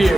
here.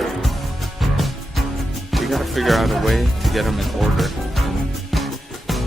We gotta figure out a way to get them in order.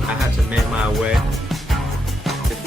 I had to make my way.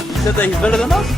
You said that he's better than us?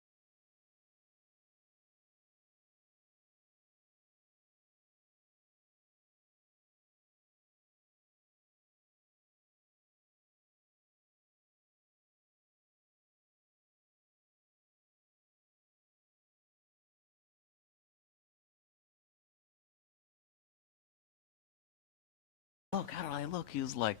Oh, Caroline, look, he was like,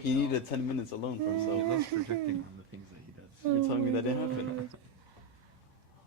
he needed 10 minutes alone for himself. He loves projecting on the things that he does. You're telling me that didn't happen?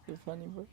You're funny, bro.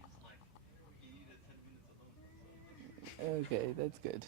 Okay, that's good.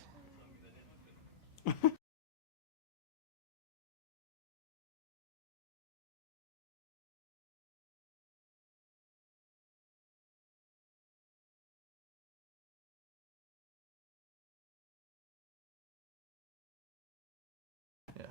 Yes.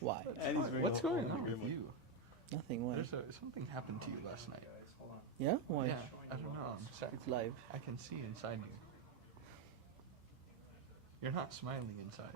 Why? What's going on with you? Nothing, why? Something happened to you last night. Yeah? Why? Yeah, I don't know. I'm sorry. It's live. I can see inside you. You're not smiling inside.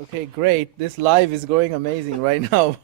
Okay, great. This live is going amazing right now.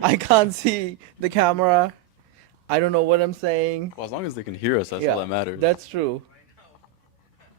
I can't see the camera. I don't know what I'm saying. Well, as long as they can hear us, that's all that matters. That's true.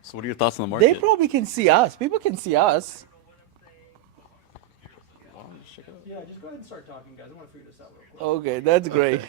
So what are your thoughts on the market? They probably can see us. People can see us. Yeah, just go ahead and start talking, guys. I want to figure this out real quick. Okay, that's great.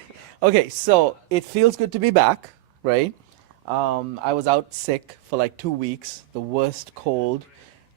Okay, so it feels good to be back, right? I was out sick for like 2 weeks, the worst cold.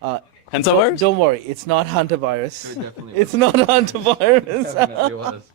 Hantavirus? Don't worry, it's not hantavirus. It definitely It's not hantavirus. Definitely was.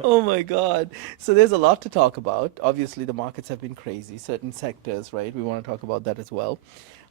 Oh my God. So there's a lot to talk about. Obviously, the markets have been crazy, certain sectors, right? We want to talk about that as well.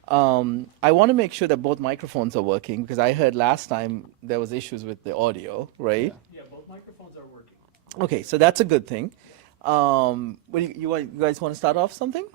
I want to make sure that both microphones are working because I heard last time there was issues with the audio, right? Yeah, both microphones are working. Okay, so that's a good thing. What do you guys want to start off something?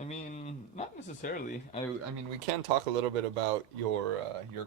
I mean, not necessarily. I mean, we can talk a little bit about your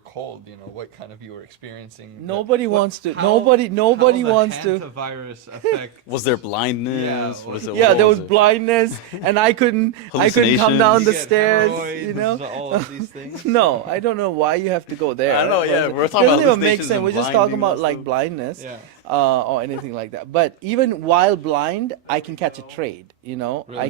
cold. You know, what kind of you were experiencing. Nobody wants to. how Nobody the wants to. hantavirus effect. Was there blindness? Yeah, What is it? Yeah, What there was it? blindness, and I couldn't come down Hallucinations. the You get stairs. hemorrhoids, You know. all of these things. No, I don't know why you have to go there. I know, yeah, But we're it talking about doesn't even make hallucinations sense. and We're just talking blinding about and like stuff. blindness. Yeah. Or anything like that. But even while blind, I can catch a trade. You know, I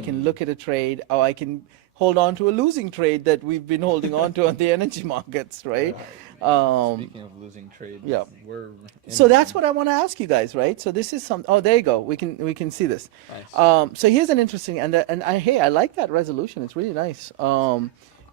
can look at a trade, or I can hold on to a losing trade that we've been holding on to on the energy markets, right? Speaking of losing trade, yeah. we're So that's what I want to ask you guys, right? So this is some. Oh, there you go. We can see this. Nice. So here's an interesting hey, I like that resolution. It's really nice.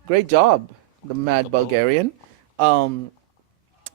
Great job, the mad Bulgarian.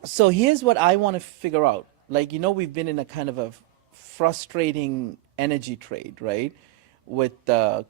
So here's what I want to figure out. Like, you know, we've been in a kind of a frustrating energy trade, right? With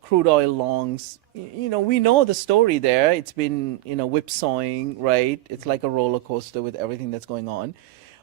crude oil longs. You know, we know the story there. It's been, you know, whipsawing, right? It's like a roller coaster with everything that's going on.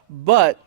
But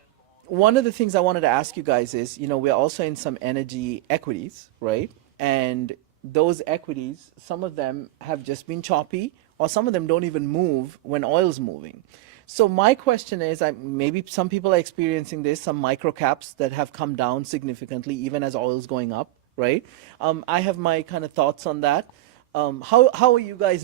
one of the things I wanted to ask you guys is, you know, we're also in some energy equities, right? And those equities, some of them have just been choppy, or some of them don't even move when oil's moving. So my question is, maybe some people are experiencing this, some micro caps that have come down significantly even as oil's going up, right? I have my kind of thoughts on that. How are you guys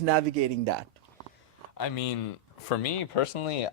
navigating that? I mean, for me personally,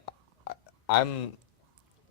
I'm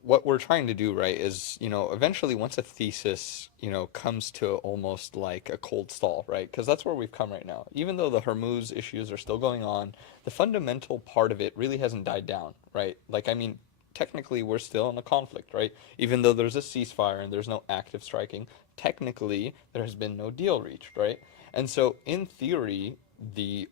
what we're trying to do, right, is, you know, eventually once a thesis, you know, comes to almost like a cold stall, right? Because that's where we've come right now. Even though the Hormuz issues are still going on, the fundamental part of it really hasn't died down, right? Like, I mean, technically we're still in a conflict, right? Even though there's a ceasefire and there's no active striking, technically there has been no deal reached, right? And so in theory, the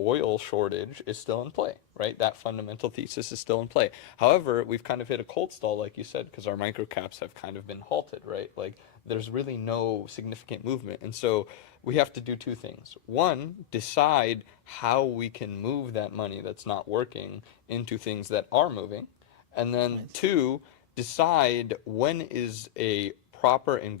oil shortage is still in play, right? That fundamental thesis is still in play. However, we've kind of hit a cold stall, like you said, because our microcaps have kind of been halted, right? Like there's really no significant movement. And so we have to do two things. One, decide how we can move that money that's not working into things that are moving. And then two, decide when is a proper and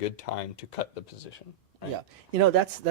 good time to cut the position. Right? Yeah, you know, that's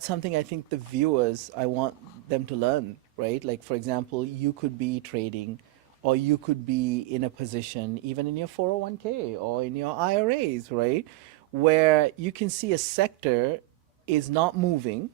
something I think the viewers, I want them to learn, right? Like for example, you could be trading, or you could be in a position, even in your 401k or in your IRAs, right, where you can see a sector is not moving,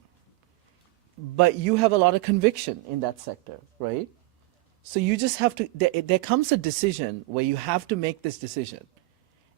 but you have a lot of conviction in that sector, right? So you just have to. There comes a decision where you have to make this decision,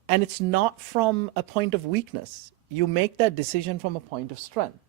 and it's not from a point of weakness. You make that decision from a point of strength,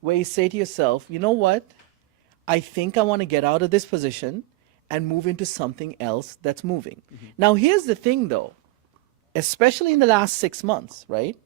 where you say to yourself, you know what? I think I want to get out of this position and move into something else that's moving. Now, here's the thing, though, especially in the last 6 months, right?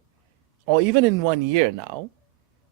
Or even in 1 year now,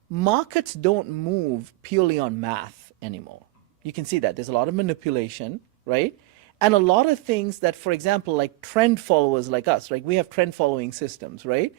markets don't move purely on math anymore. You can see that. There's a lot of manipulation, right? And a lot of things that, for example, like trend followers like us, right? We have trend following systems, right?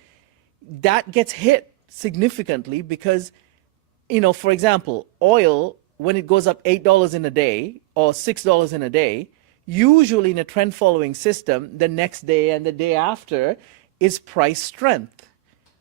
That gets hit significantly because, you know, for example, oil, when it goes up $8 in a day or $6 in a day, usually in a trend following system, the next day and the day after is price strength.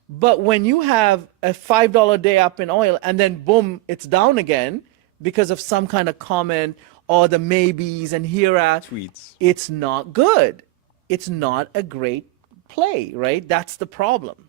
But when you have a $5 day up in oil and then boom, it's down again because of some kind of comment or the maybes and hereat, Tweets. it's not good. It's not a great play, right? That's the problem.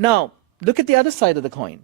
Now, look at the other side of the coin.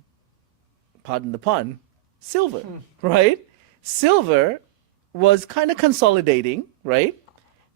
Pardon the pun. Silver, right? Silver was kind of consolidating, right?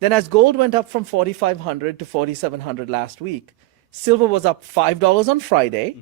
Then as gold went up from 4,500 to 4,700 last week, silver was up $5 on Friday.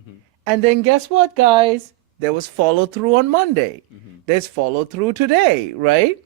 And then guess what, guys? There was follow through on Monday. There's follow through today, right?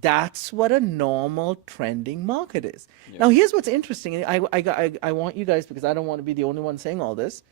That's what a normal trending market is. Now, here's what's interesting. And I want you guys, because I don't want to be the only one saying all this.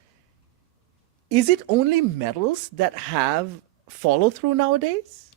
Is it only metals that have follow through nowadays?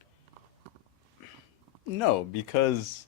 No, because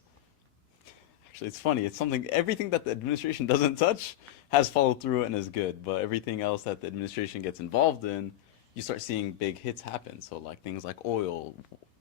actually it's funny. It's something, everything that the administration doesn't touch has followed through and is good. But everything else that the administration gets involved in, you start seeing big hits happen. So like things like oil,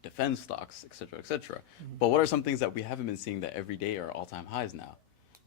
defense stocks, et cetera, et cetera. But what are some things that we haven't been seeing that every day are all-time highs now?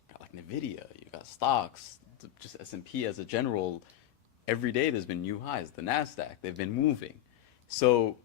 You got like Nvidia, you got stocks, just S&P as a general. Every day there's been new highs. The Nasdaq, they've been moving. So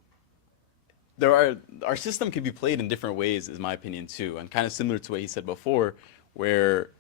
our system can be played in different ways, is my opinion too, and kind of similar to what he said before, where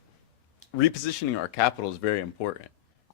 repositioning our capital is very important.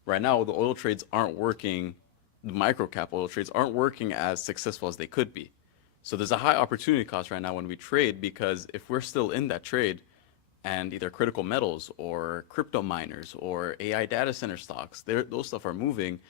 Right now, the oil trades aren't working. The microcap oil trades aren't working as successful as they could be. So there's a high opportunity cost right now when we trade, because if we're still in that trade and either critical metals or crypto miners or AI data center stocks, those stuff are moving,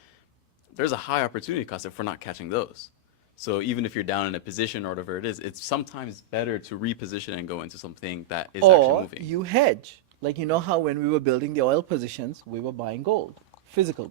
there's a high opportunity cost if we're not catching those. So even if you're down in a position or whatever it is, it's sometimes better to reposition and go into something that is actually Or moving. you hedge. Like, you know how when we were building the oil positions, we were buying gold, physical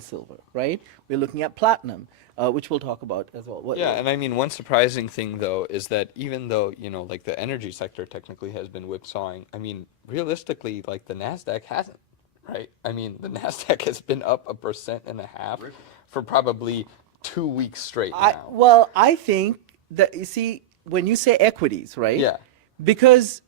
silver, right? We're looking at platinum, which we'll talk about as well. Yeah, and I mean, one surprising thing, though, is that even though, you know, like the energy sector technically has been whipsawing, I mean, realistically, like the NASDAQ hasn't, right? I mean, the NASDAQ has been up 1.5% for probably 2 weeks straight now. Well, I think that, you see, when you say equities, right? Yeah. Because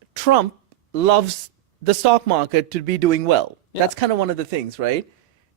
Trump loves the stock market to be doing well. Yeah. That's kind of one of the things, right?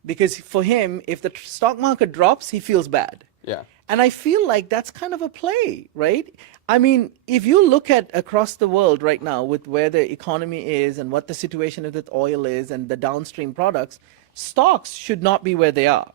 Because for him, if the stock market drops, he feels bad. Yeah. And I feel like that's kind of a play, right? I mean, if you look at across the world right now with where the economy is and what the situation with oil is and the downstream products, stocks should not be where they are.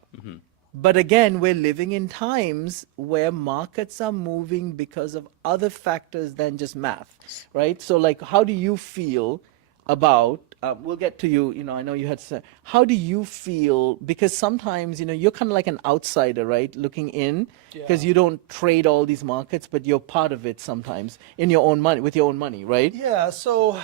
But again, we're living in times where markets are moving because of other factors than just math, right? So like, how do you feel about, we'll get to you, you know, I know you had to say, how do you feel, because sometimes, you know, you're kind of like an outsider, right, looking in, because you don't trade all these markets, but you're part of it sometimes in your own money, with your own money, right? Yeah, so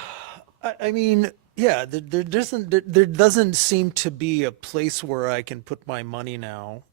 I mean, yeah, there doesn't seem to be a place where I can put my money now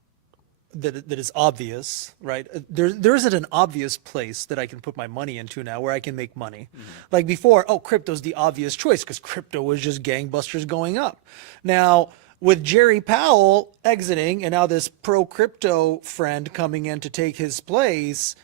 that is obvious, right? There isn't an obvious place that I can put my money into now where I can make money. Like before, oh, crypto's the obvious choice because crypto was just gangbusters going up. Now, with Jerry Powell exiting and now this pro crypto friend coming in to take his place,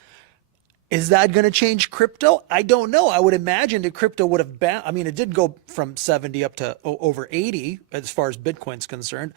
is that going to change crypto? I don't know. I would imagine that crypto would have been, I mean, it did go from 70 up to over 80 as far as Bitcoin's concerned.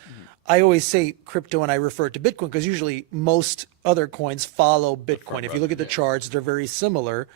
I always say crypto and I refer to Bitcoin because usually most other coins follow Bitcoin. If you look at the charts, they're very similar.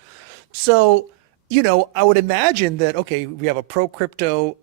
So, you know, I would imagine that, okay, we have a pro crypto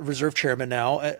reserve chairman now.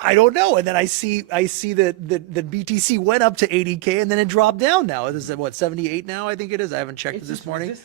I don't know. And then I see that BTC went up to 80K and then it dropped down now. Is it what, 78 now? I think it is. I haven't checked it this morning.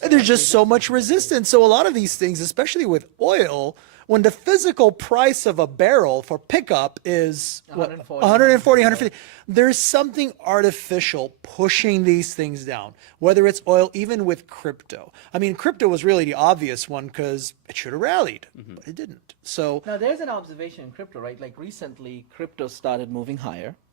And there's just so much resistance. So a lot of these things, especially with oil, when the physical price of a barrel for pickup is what, 140, 150, there's something artificial pushing these things down, whether it's oil, even with crypto. I mean, crypto was really the obvious one because it should have rallied, but it didn't. So now there's an observation in crypto, right? Like recently, crypto started moving higher,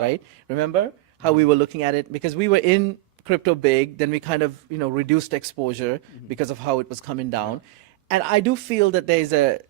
right? Remember how we were looking at it because we were in crypto big, then we kind of reduced exposure because of how it was coming down. And I do feel that there's a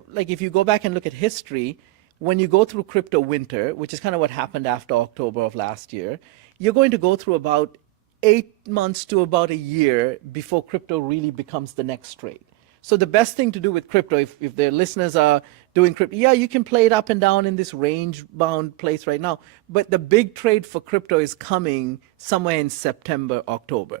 like if you go back and look at history, when you go through crypto winter, which is kind of what happened after October of last year, you're going to go through about 8 months to about a year before crypto really becomes the next trade. So the best thing to do with crypto, if the listeners are doing crypto, yeah, you can play it up and down in this range-bound place right now. But the big trade for crypto is coming somewhere in September, October.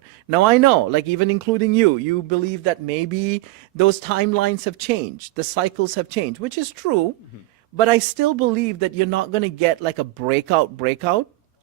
Now, I know, like even including you believe that maybe those timelines have changed, the cycles have changed, which is true. But I still believe that you're not going to get like a breakout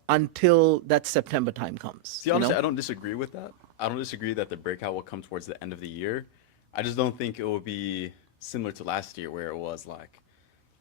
until that September time comes. See, honestly, I don't disagree with that. I don't disagree that the breakout will come towards the end of the year. I just don't think it will be similar to last year where it was like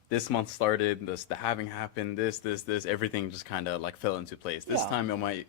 this month started, the halving happened, this, everything just kind of like fell into place. This time it might,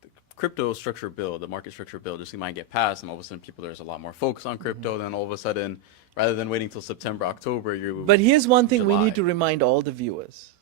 the crypto structure bill, the market structure bill just might get passed and all of a sudden there's a lot more focus on crypto. Then all of a sudden, rather than waiting till September, October, But here's one thing we July. need to remind all the viewers.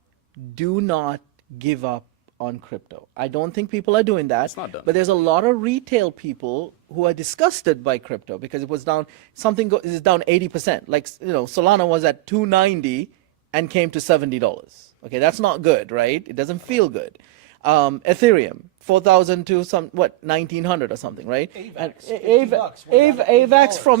Do not give up on crypto. I don't think people are doing that. It's not done. But there's a lot of retail people who are disgusted by crypto because it was down, is down 80%. Like, Solana was at 290 and came to $70. Okay, that's not good, right? It doesn't feel good. Ethereum, 4,000 to 1,900 or something, right? AVAX from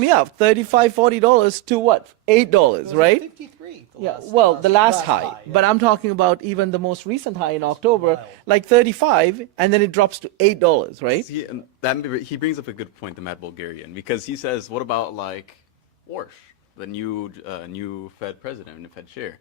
$35, $40 to what? $8, right? 53. The last high. But I'm talking about even the most recent high in October, like 35, and then it drops to $8, right? See, and he brings up a good point, the Mad Bulgarian, because he says, what about like Warsh, the new Fed president and the Fed chair?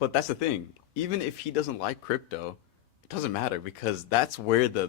But that's the thing. Even if he doesn't like crypto, it doesn't matter because that's where the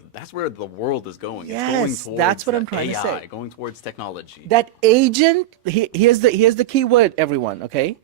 world is going. Yes, it's going towards that's what I'm trying to AI, say. going towards technology. That agent, here's the key word, everyone, okay?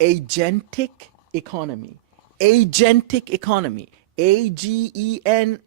Agentic economy. Agentic economy. AGENTIC,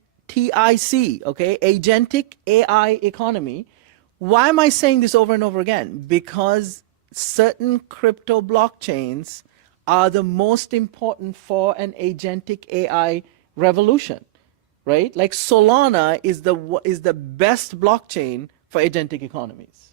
okay? Agentic AI economy. Why am I saying this over and over again? Because certain crypto blockchains are the most important for an agentic AI revolution, right? Like Solana is the best blockchain for agentic economies,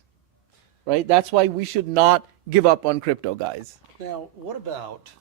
right? That's why we should not give up on crypto, guys. Now, what about,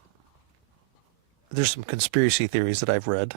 there's some conspiracy theories that I've read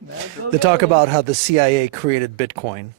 that talk about how the CIA created Bitcoin,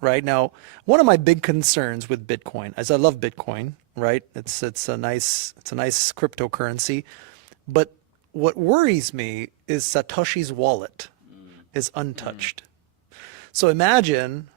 right? Now, one of my big concerns with Bitcoin is I love Bitcoin, right? It's a nice cryptocurrency, but what worries me is Satoshi's wallet is untouched. So imagine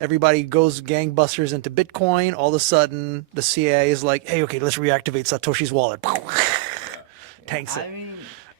everybody goes gangbusters into Bitcoin. All of a sudden, the CIA is like, hey, okay, let's reactivate Satoshi's wallet. Tanks it.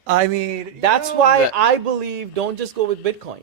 I mean, That's why I believe don't just go with Bitcoin.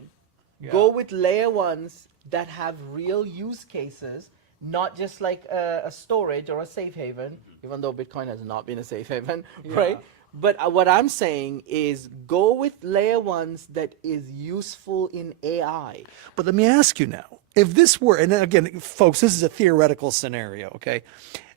Go with layer ones that have real use cases, not just like a storage or a safe haven, even though Bitcoin has not been a safe haven, right? But what I'm saying is go with layer ones that is useful in AI. But let me ask you now, if this were, and again, folks, this is a theoretical scenario, okay?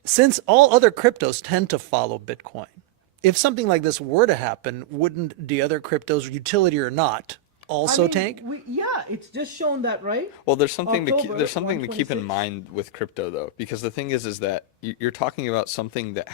Since all other cryptos tend to follow Bitcoin, if something like this were to happen, wouldn't the other cryptos, utility or not, also tank? Yeah, it's just shown that, right? Well, there's something October, there's something to keep in 126. mind with crypto though, because the thing is that you're talking about something that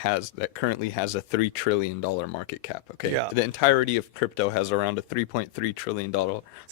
currently has a $3 trillion market cap. Okay, Yeah. the entirety of crypto has around a $3.3 trillion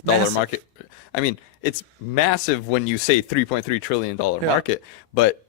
massive. market. I mean, it's massive when you say $3.3 trillion market, but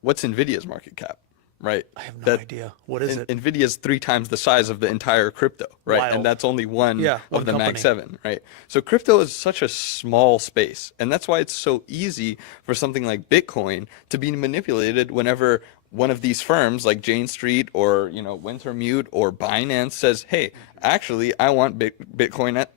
what's Nvidia's market cap? Right. I have no idea. What is it? Nvidia's 3 times the size of the entire crypto, right? Wild. And that's only one Yeah, one of the company. Mag 7, right? So crypto is such a small space, and that's why it's so easy for something like Bitcoin to be manipulated whenever one of these firms like Jane Street or, Wintermute or Binance says, "Hey, actually, I want Bitcoin at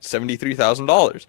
$73,000."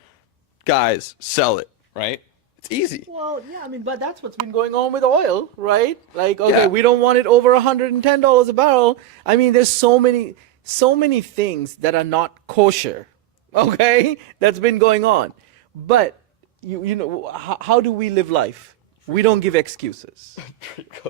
Guys, sell it, right? It's easy. Well, yeah, I mean, but that's what's been going on with oil, right? Like, okay, Yeah. we don't want it over $110 a barrel. I mean, there's so many things that are not kosher, okay, that's been going on. But you know, how do we live life? We don't give excuses.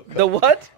The what?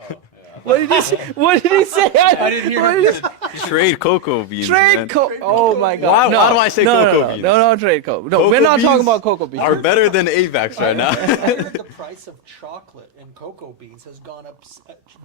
What did he say? What did he say? I didn't hear it. Trade cocoa beans. Trade man. cocoa. Oh my God! Why do I say cocoa beans? No, trade cocoa. No, we're Cocoa not talking beans about cocoa beans. Are better than AVAX right now. I heard the price of chocolate and cocoa beans has gone up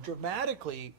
dramatically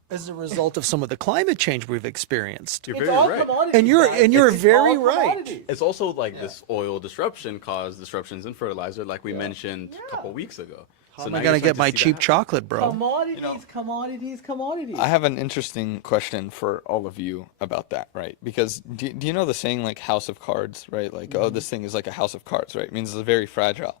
as a result of some of the climate change we've experienced. You're It's very all right. commodities, And you're- guys. and you're It's very all right. commodities. It's also like this oil disruption caused disruptions in fertilizer, like we mentioned a couple weeks ago. How So am now I you're going to get starting my see that cheap happen. chocolate, bro? Commodities. I have an interesting question for all of you about that, right? Because do you know the saying like house of cards, right? Like, oh, this thing is like a house of cards, right? It means it's very fragile.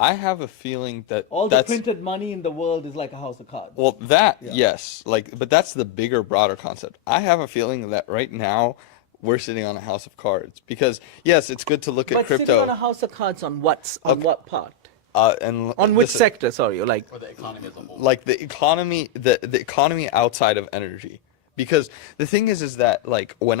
I have a feeling that All the that's printed money in the world is like a house of cards. well, that yes, like, but that's the bigger, broader concept. I have a feeling that right now we're sitting on a house of cards because yes, it's good to look at But crypto. sitting on a house of cards on what part? And On which this- sector? Sorry, like Or the economy as a whole. like the economy outside of energy, because the thing is that like when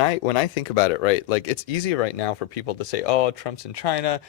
I think about it, right, like it's easy right now for people to say, oh, Trump's in China,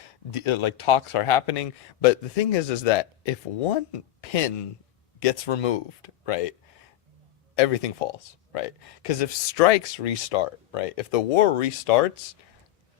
like talks are happening, but the thing is that if one pin gets removed, right, everything falls, right? Because if strikes restart, right, if the war restarts,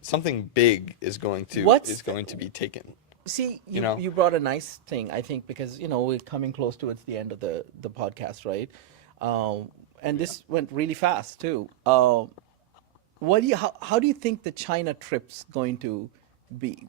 something big is going to be taken. See, You know? you brought a nice thing, I think, because we're coming close towards the end of the podcast, right? And this went really fast too. How do you think the China trip's going to be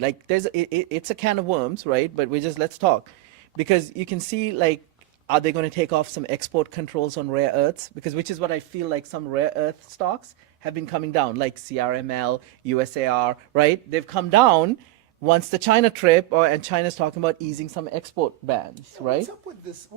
like? It's a can of worms, right? But let's talk, because you can see like, are they going to take off some export controls on rare earths? Which is what I feel like some rare earth stocks have been coming down, like CRML, USAR, right? They've come down once the China trip, and China's talking about easing some export bans, right? What's up with this?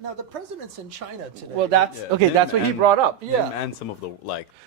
Now, the president's in China today. Well, that's Yeah, okay. him That's what he and- brought up. Yeah. Him and some of the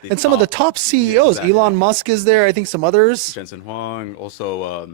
and some of the top CEOs, exactly. Elon Musk is there. I think some others. Jensen Huang, also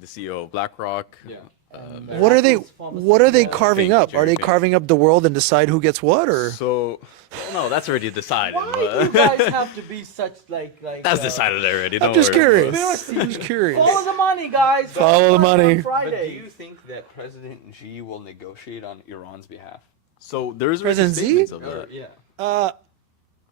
the CEO of BlackRock. Yeah. What are they? What are they carving Pink, up? Are they Pink. carving up the world and decide who gets what? Or So, well, no, that's already decided. Why do you But guys have to be such like? that's decided already. I'm Don't just worry. curious. I'm just curious. Follow the money, guys. Follow the money. On But do Friday. you think that President Xi will negotiate on Iran's behalf? So there's President Xi? statements of that. Yeah.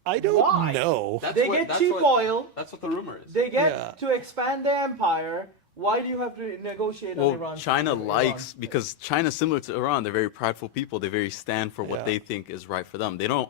I don't Why? know. They get cheap oil. That's what the rumor is. They get Yeah. to expand their empire. Why do you have to negotiate on Well, Iran? China likes, because China's similar to Iran. They're very prideful people. They very stand for what Yeah. they think is right for them. They don't.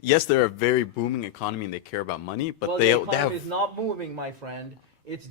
Yes, they're a very booming economy and they care about money, but Well, they the have. economy is not moving, my friend. It's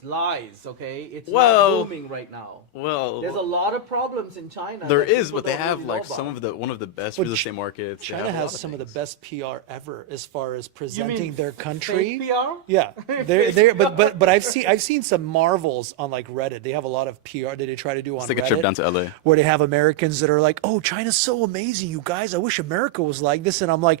lies, okay? It's Well- not booming right now. Well, There's a lot of problems in China. there that is, people but they don't have really like know some about. of the one of the best But real estate markets. They China have a has lot some of the things. best PR ever as far as You presenting mean their country. fake PR? Yeah, they're but I've seen some marvels on like Reddit. They have a lot of PR that they try to do on Let's take a Reddit, trip down to LA. where they have Americans that are like, "Oh, China's so amazing, you guys. I wish America was like this." And I'm like,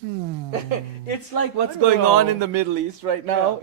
It's like what's don't going on know. in the Middle East right now,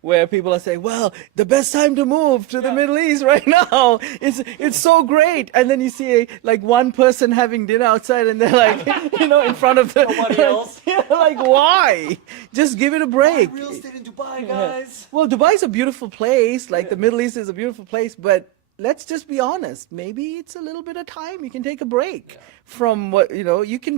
where people are saying, well, the best time to move to the Middle East right now. It's so great. And then you see like one person having dinner outside and they're like, in front of the Nobody else. like, why? Just give it a break. "Real estate in Dubai, guys." Well, Dubai is a beautiful place. Like the Middle East is a beautiful place, but let's just be honest. Maybe it's a little bit of time. You can take a break from what, you can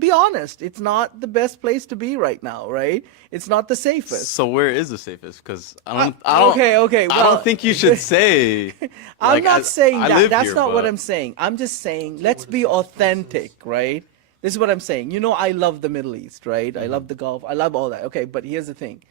be honest. It's not the best place to be right now, right? It's not the safest. So where is the safest? Because I don't. Okay. I Well, don't think you should say. I'm like, not saying I that. live That's here, not what but- I'm saying. I'm just saying, let's be authentic, right? This is what I'm saying. I love the Middle East, right? I love the Gulf. I love all that. Okay, but here's the thing.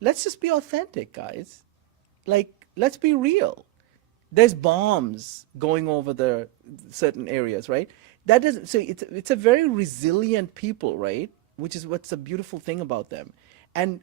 Let's just be authentic, guys. Like, let's be real. There's bombs going over the certain areas, right? That doesn't. So it's a very resilient people, right? Which is what's a beautiful thing about them, and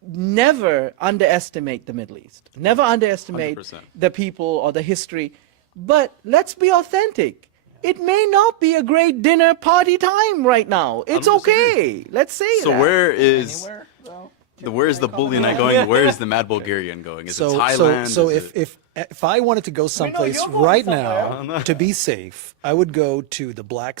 never underestimate the Middle East. Never underestimate 100%. the people or the history. But let's be authentic. It may not be a great dinner party time right now. It's don't disagree. okay. Let's say So that. where is Anywhere, though? where is the Bullianite going? Where is the Mad Bulgarian going? Is it Thailand? So Is it- if I wanted to go someplace you're going right somewhere. now to be safe, I would go to the Black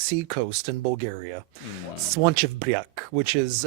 Sea coast in Bulgaria, Svanchevbryak, which is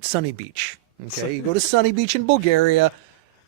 sunny beach. Okay, you go to sunny beach in Bulgaria.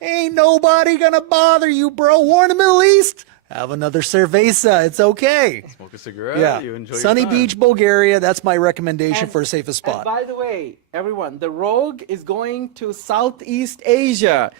Ain't nobody gonna bother you, bro. War in the Middle East. Have another cerveza. It's okay. Smoke a cigarette. Yeah, You enjoy sunny your time. beach, Bulgaria. That's my recommendation And- for a safest And spot. by the way, everyone, the Rogue is going to Southeast Asia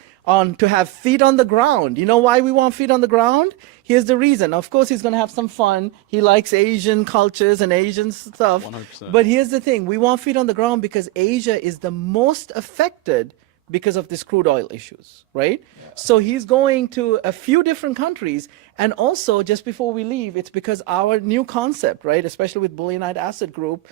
to have feet on the ground. You know why we want feet on the ground? Here's the reason. Of course, he's going to have some fun. He likes Asian cultures and Asian stuff. 100%. But here's the thing. We want feet on the ground because Asia is the most affected because of this crude oil issues, right? So he's going to a few different countries. And also, just before we leave, it's because our new concept, right, especially with Bullianite Asset Group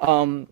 and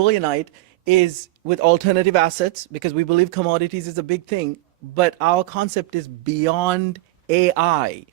Bullianite, is with alternative assets, because we believe commodities is a big thing. But our concept is beyond AI.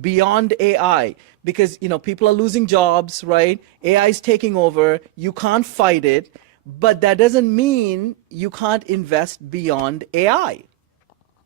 Beyond AI, because people are losing jobs, right? AI is taking over. You can't fight it. But that doesn't mean you can't invest beyond AI.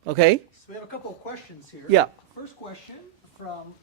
Okay? So we have a couple of questions here. Yeah. First question from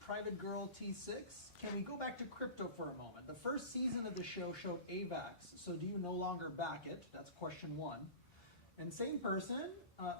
Private Girl T6. Can we go back to crypto for a moment? The first season of the show showed AVAX, so do you no longer back it? That's question one. And same person,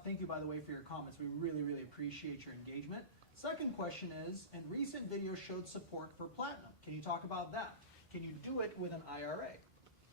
thank you, by the way, for your comments. We really, really appreciate your engagement. Second question is, and recent videos showed support for platinum. Can you talk about that? Can you do it with an IRA?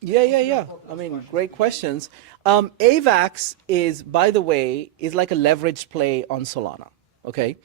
Yeah. I mean, great questions. AVAX is, by the way, is like a leveraged play on Solana. Okay?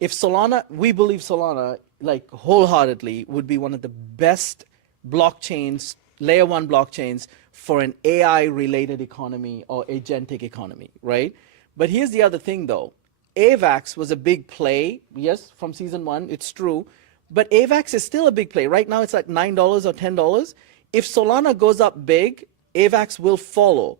If Solana, we believe Solana, like wholeheartedly, would be one of the best blockchains, layer one blockchains for an AI-related economy or agentic economy, right? But here's the other thing, though. AVAX was a big play, yes, from season one, it's true. But AVAX is still a big play. Right now, it's like $9 or $10. If Solana goes up big, AVAX will follow.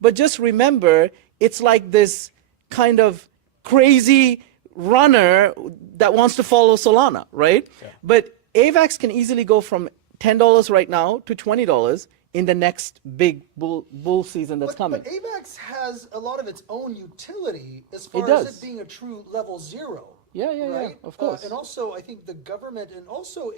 But just remember, it's like this kind of crazy runner that wants to follow Solana, right? Yeah. But AVAX can easily go from $10 right now to $20 in the next big bull season that's coming. But AVAX has a lot of its own utility as far It does. as it being a true level zero. Yeah, right? Of course. And also, I think the government, and also,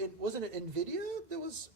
wasn't it NVIDIA that was,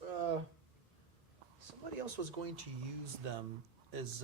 somebody else was going to use them as...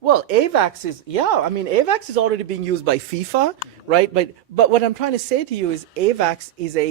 Well, AVAX is, AVAX is already being used by FIFA, right? But what I'm trying to say to you is AVAX is a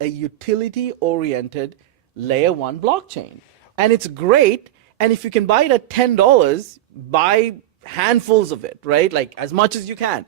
utility-oriented layer one blockchain. And it's great. And if you can buy it at $10, buy handfuls of it, right? Like as much as you can.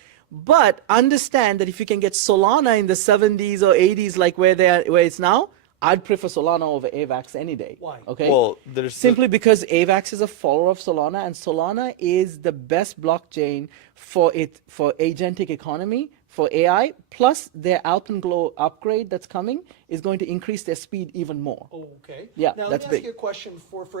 But understand that if you can get Solana in the 70s or 80s, like where it's now, I'd prefer Solana over AVAX any day. Why? Okay. Well, there's simply because AVAX is a follower of Solana, and Solana is the best blockchain for agentic economy, for AI. Plus, their Alpenglow upgrade that's coming is going to increase their speed even more. Oh, okay. Yeah, now, that's let me ask big. you a question. For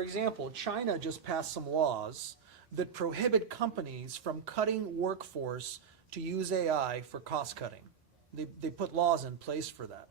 example, China just passed some laws that prohibit companies from cutting workforce to use AI for cost cutting. They put laws in place for that.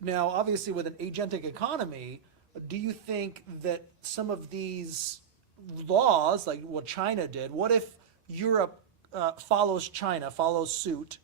Now, obviously, with an agentic economy, do you think that some of these laws, like what China did, what if Europe follows China, follows suit,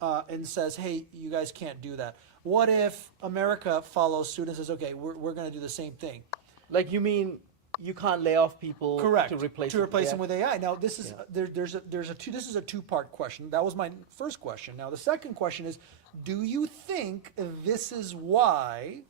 and says, hey, you guys can't do that? What if America follows suit and says, okay, we're going to do the same thing? Like you mean you can't lay off people Correct. to replace them with AI. Now this is this is a two-part question. That was my first question. Now the second question is, do you think this is why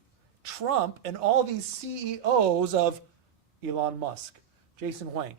Trump and all these CEOs of Elon Musk, Jensen Huang,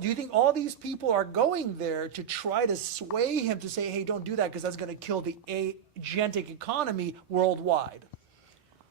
do you think all these people are going there to try to sway him to say, hey, don't do that because that's going to kill the agentic economy worldwide?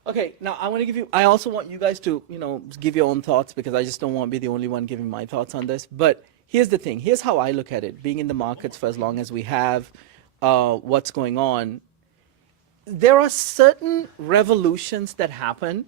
Okay, now I want to give you, I also want you guys to, give your own thoughts because I just don't want to be the only one giving my thoughts on this. But here's the thing. Here's how I look at it. Being in the markets for as long as we have, what's going on, there are certain revolutions that happen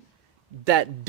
that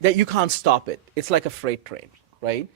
that you can't stop it. It's like a freight train, right?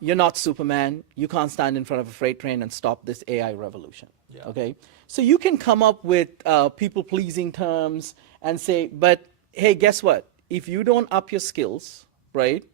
You're not Superman. You can't stand in front of a freight train and stop this AI revolution. Yeah. Okay? So you can come up with people-pleasing terms and say, but hey, guess what? If you don't up your skills, right,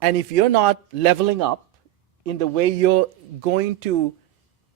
and if you're not leveling up in the way you're going to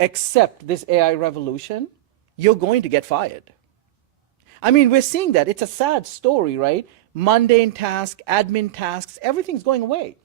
accept this AI revolution, you're going to get fired. I mean, we're seeing that. It's a sad story, right? Mundane tasks, admin tasks, everything's going away.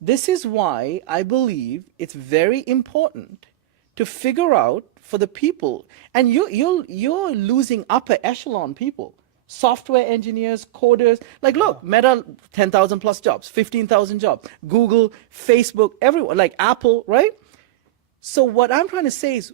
This is why I believe it's very important to figure out for the people, and you're losing upper echelon people, software engineers, coders. Like, look, Meta, 10,000 plus jobs, 15,000 jobs. Google, Facebook, everyone, like Apple, right? So what I'm trying to say is,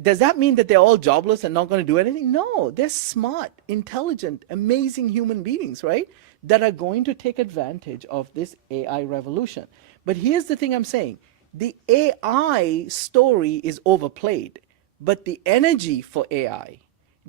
does that mean that they're all jobless and not going to do anything? No, they're smart, intelligent, amazing human beings, right? That are going to take advantage of this AI revolution. But here's the thing I'm saying. The AI story is overplayed, but the energy for AI,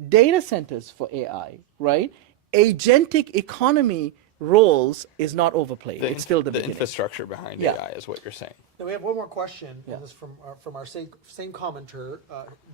data centers for AI, right? Agentic economy roles is not overplayed. It's still the beginning. Infrastructure behind AI is what you're saying. Now we have one more question. Yeah. This is from our same commenter.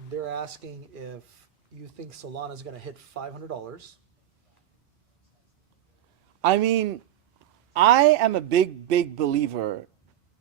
They're asking if you think Solana is going to hit $500. I mean, I am a big believer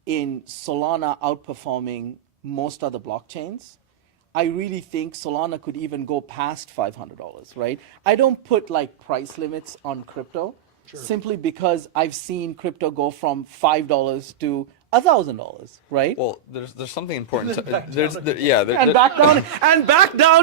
in Solana outperforming most other blockchains. I really think Solana could even go past $500, right? I don't put like price limits on crypto, simply because I've seen crypto go from $5 to $1,000, right? Well, there's something important. And back down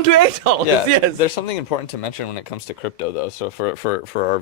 to $8. Yeah, yes. There's something important to mention when it comes to crypto, though. So for our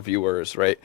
viewers, right?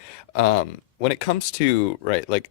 When it comes to like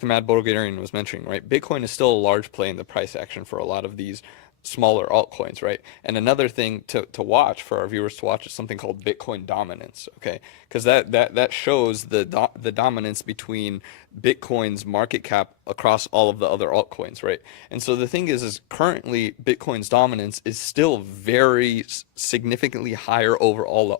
the Mad Bulgarian was mentioning, right? Bitcoin is still a large play in the price action for a lot of these smaller altcoins, right? And another thing to watch for our viewers to watch is something called Bitcoin dominance, okay? Because that shows the dominance between Bitcoin's market cap across all of the other altcoins, right? And so the thing is currently Bitcoin's dominance is still very significantly higher over all the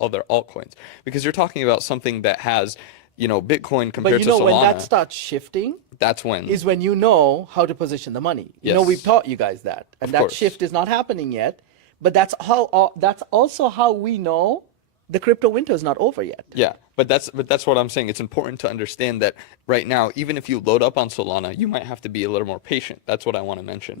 other altcoins, because you're talking about something that has, Bitcoin compared to Solana. But when that starts shifting, that's when is when you know how to position the money. Yes. We've taught you guys that, and that shift is not happening yet. But that's also how we know the crypto winter is not over yet. Yeah, but that's what I'm saying. It's important to understand that right now, even if you load up on Solana, you might have to be a little more patient. That's what I want to mention.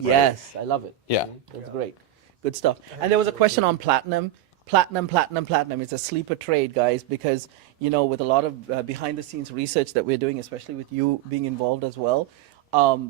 Right? Yes, I love it. Yeah, that's great, good stuff. And there was a question on platinum. Platinum. It's a sleeper trade, guys, because, with a lot of behind the scenes research that we're doing, especially with you being involved as well,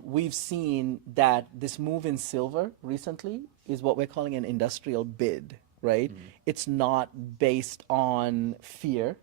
we've seen that this move in silver recently is what we're calling an industrial bid, right? Mm-hmm. It's not based on fear.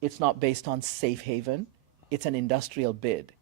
It's not based on safe haven. It's an industrial bid.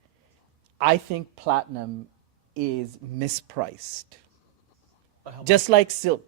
I think platinum is mispriced. Just like silver.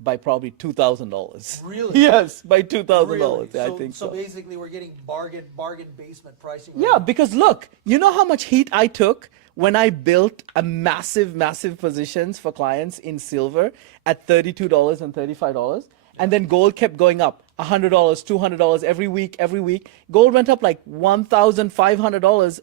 By probably $2,000. Really? Yes, by $2,000. Really? I think so. So basically, we're getting bargain basement pricing. Yeah, because look, you know how much heat I took when I built a massive positions for clients in silver at $32 and $35, and then gold kept going up, $100, $200 every week. Gold went up like $1,500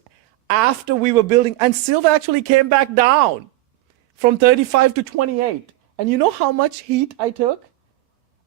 after we were building, and silver actually came back down from 35 to 28. And you know how much heat I took?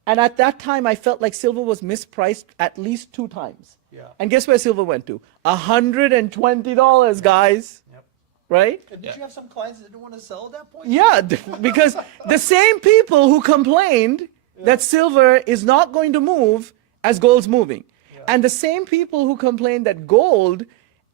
And at that time, I felt like silver was mispriced at least 2 times. Yeah. And guess where silver went to? $120, guys. Yep. Right? And did you have some clients that didn't want to sell at that point? Yeah, because the same people who complained that silver is not going to move as gold's moving. Yeah. And the same people who complained that gold,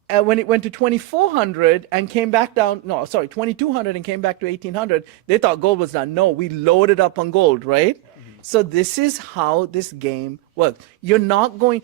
when it went to 2,400 and came back down, no, sorry, 2,200 and came back to 1,800, they thought gold was done. No, we loaded up on gold, right? So this is how this game works. You're not going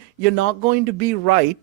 to be right.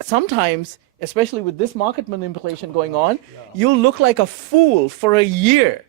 Sometimes, especially with this market manipulation going on, you'll look like a fool for a year,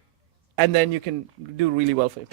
and then you can do really well for you.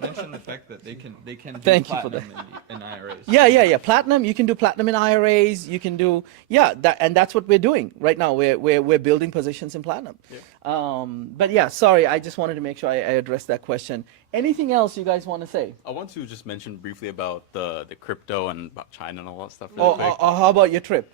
Mention the fact that they can do Thank you for platinum in IRAs. Yeah. Platinum. You can do platinum in IRAs. You can do and that's what we're doing right now. We're building positions in platinum. But yeah, sorry. I just wanted to make sure I addressed that question. Anything else you guys want to say? I want to just mention briefly about the crypto and about China and all that stuff. Really quick. How about your trip?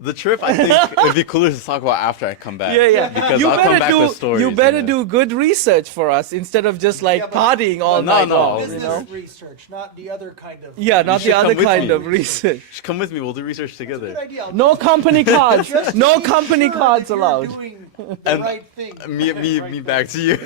The trip, I think it'd be cooler to talk about after I come back. Yeah. Because you I'll come back with stories. You better and do good research for us instead of just like partying all night long. Business You know? research, not the other kind of. Yeah, not should the other come with kind me. of research. Come with me. We'll do research together. Good idea. I'll No company cards. just No make company sure cards that you're allowed. doing the And right thing. Me back to you.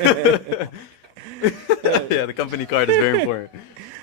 Yeah, the company card is very important.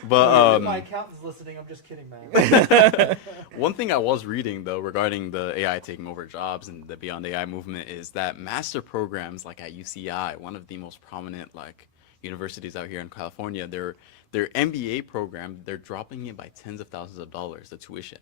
But My accountant's listening. I'm just kidding, man. one thing I was reading though regarding the AI taking over jobs and the Beyond AI movement is that master programs like at UCI, one of the most prominent like universities out here in California, their MBA program, they're dropping it by tens of thousands of dollars, the tuition,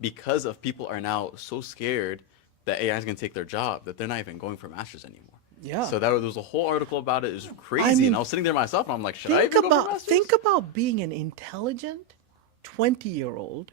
because of people are now so scared that AI is going to take their job that they're not even going for masters anymore. Yeah. So there was a whole article about it. It was crazy, mean, and I was sitting there myself, and I'm like, should I even go for masters? Think about being an intelligent 20-year-old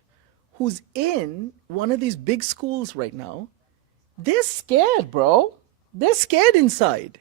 who's in one of these big schools right now. They're scared, bro. They're scared inside.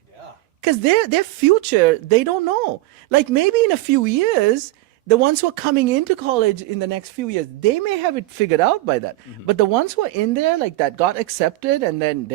Because their future, they don't know. Like maybe in a few years, the ones who are coming into college in the next few years, they may have it figured out by that. But the ones who are in there, like that got accepted and then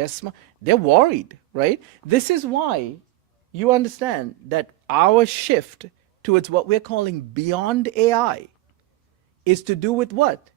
they're worried, right? This is why you understand that our shift towards what we're calling beyond AI is to do with what?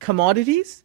Commodities,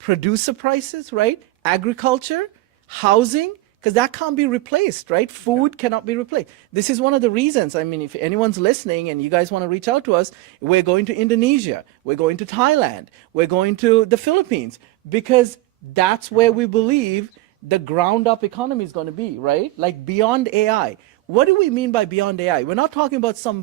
producer prices, right? Agriculture, housing, because that can't be replaced, right? Food cannot be replaced. This is one of the reasons. I mean, if anyone's listening and you guys want to reach out to us, we're going to Indonesia, we're going to Thailand, we're going to the Philippines, because that's where we believe the ground up economy is going to be, right? Like beyond AI. What do we mean by beyond AI? We're not talking about some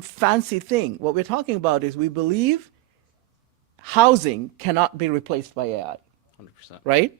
fancy thing. What we're talking about is we believe housing cannot be replaced by AI, 100%. right?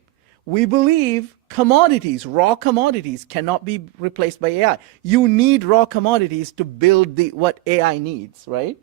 We believe commodities, raw commodities, cannot be replaced by AI. You need raw commodities to build what AI needs, right?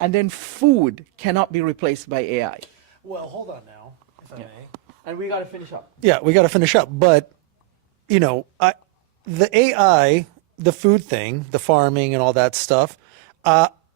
And then food cannot be replaced by AI. Well, hold on now, if I may. And we got to finish up. Yeah, we got to finish up. But, you know, the AI, the food thing, the farming and all that stuff,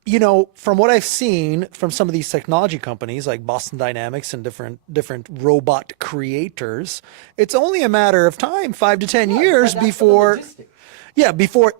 you know, from what I've seen from some of these technology companies like Boston Dynamics and different robot creators, it's only a matter of time, 5 to 10 years before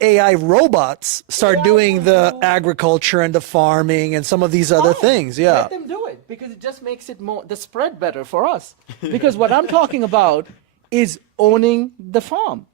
AI robots start AI doing will the do- agriculture and the farming and some of these other things. Yeah. Let them do it because it just makes it the spread better for us. Because what I'm talking about is owning the farm,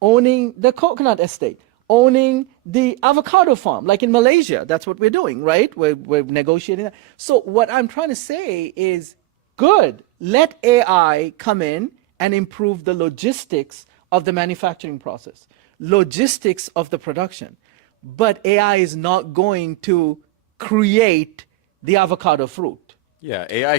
owning the coconut estate, owning the avocado farm, like in Malaysia. That's what we're doing, right? We're negotiating that. So what I'm trying to say is, good, let AI come in and improve the logistics of the manufacturing process, logistics of the production. But AI is not going to create the avocado fruit. Yeah, AI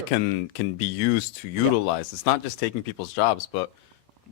can be used to utilize. It's not just taking people's jobs, but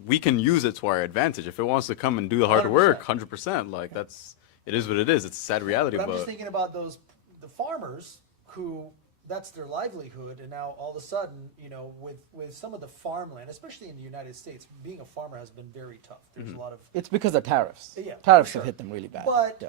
we can use it to our advantage. If it wants to come and do the hard work, 100%, like it is what it is. It's a sad reality, But I'm but just thinking about the farmers who that's their livelihood, and now all of a sudden, you know, with some of the farmland, especially in the United States, being a farmer has been very tough. There's a lot of It's because of tariffs. Yeah, Tariffs for have sure. hit them really bad. But Yeah.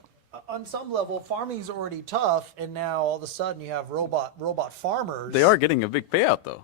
on some level, farming is already tough, and now all of a sudden you have robot farmers. they are getting a big payout though.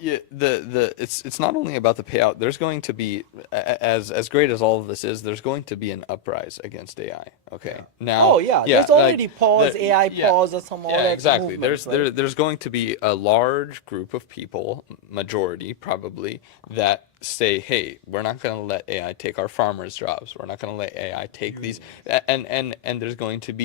Yeah, it's not only about the payout. There's going to be, as great as all of this is, there's going to be an uprise against AI. Okay, now. Oh yeah, there's already pause, AI pause, or some all Yeah, that exactly. movements, right? There's going to be a large group of people, majority probably, that say, hey, we're not going to let AI take our farmers' jobs. We're not going to let AI take these, and there's going to be.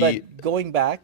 But going back,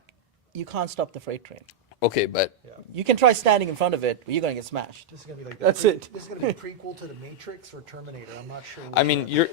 you can't stop the freight train. Okay, but You can try standing in front of it, but you're gonna get smashed. This is gonna be like That's it. This is gonna be prequel to the Matrix or Terminator. I'm not sure. I mean, you're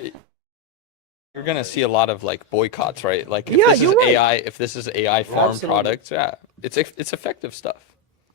gonna see a lot of like boycotts, right? Like if Yeah, this is you're right. AI, if this is AI farm Absolutely. products, yeah, it's effective stuff.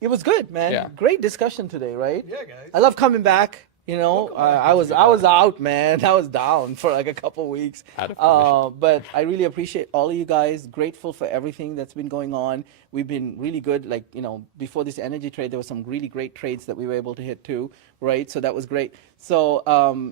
It was good, man. Yeah. Great discussion today, right? Yeah, guys. I love coming back. You know, I was out, man. I was down for like a couple weeks. Out of commission. But I really appreciate all of you guys. Grateful for everything that's been going on. We've been really good. Like, you know, before this energy trade, there were some really great trades that we were able to hit too, right? So that was great. So,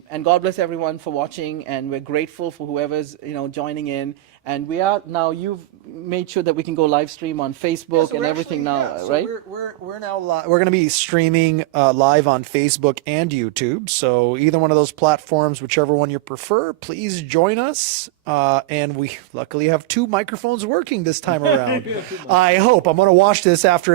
and God bless everyone for watching, and we're grateful for whoever's, you know, joining in. And we are now. You've made sure that we can go live stream on Facebook and everything now, so right? We're now live. We're going to be streaming live on Facebook and YouTube. So either one of those platforms, whichever one you prefer, please join us. And we luckily have 2 microphones working this time around. I hope. I'm going to watch this after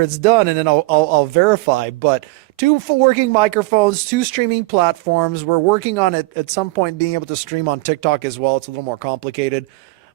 it's done, and then I'll verify. But 2 full working microphones, 2 streaming platforms. We're working on it at some point being able to stream on TikTok as well. It's a little more complicated.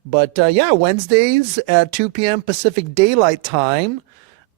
But yeah, Wednesdays at 2 p.m. Pacific Daylight Time,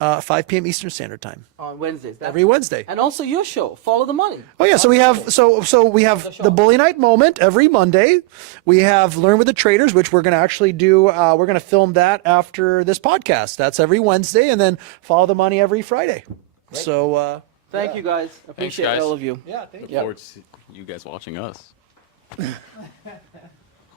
5 p.m. Eastern Standard Time. On Wednesdays. Every Wednesday. And also your show, Follow the Money. Oh yeah, so we have the Bully Night Moment every Monday. We have Learn with the Traders, which we're going to actually do. We're going to film that after this podcast. That's every Wednesday, and then Follow the Money every Friday. So Thank you guys. Appreciate guys. all of you. yeah, thank Look you. forward to you guys watching us.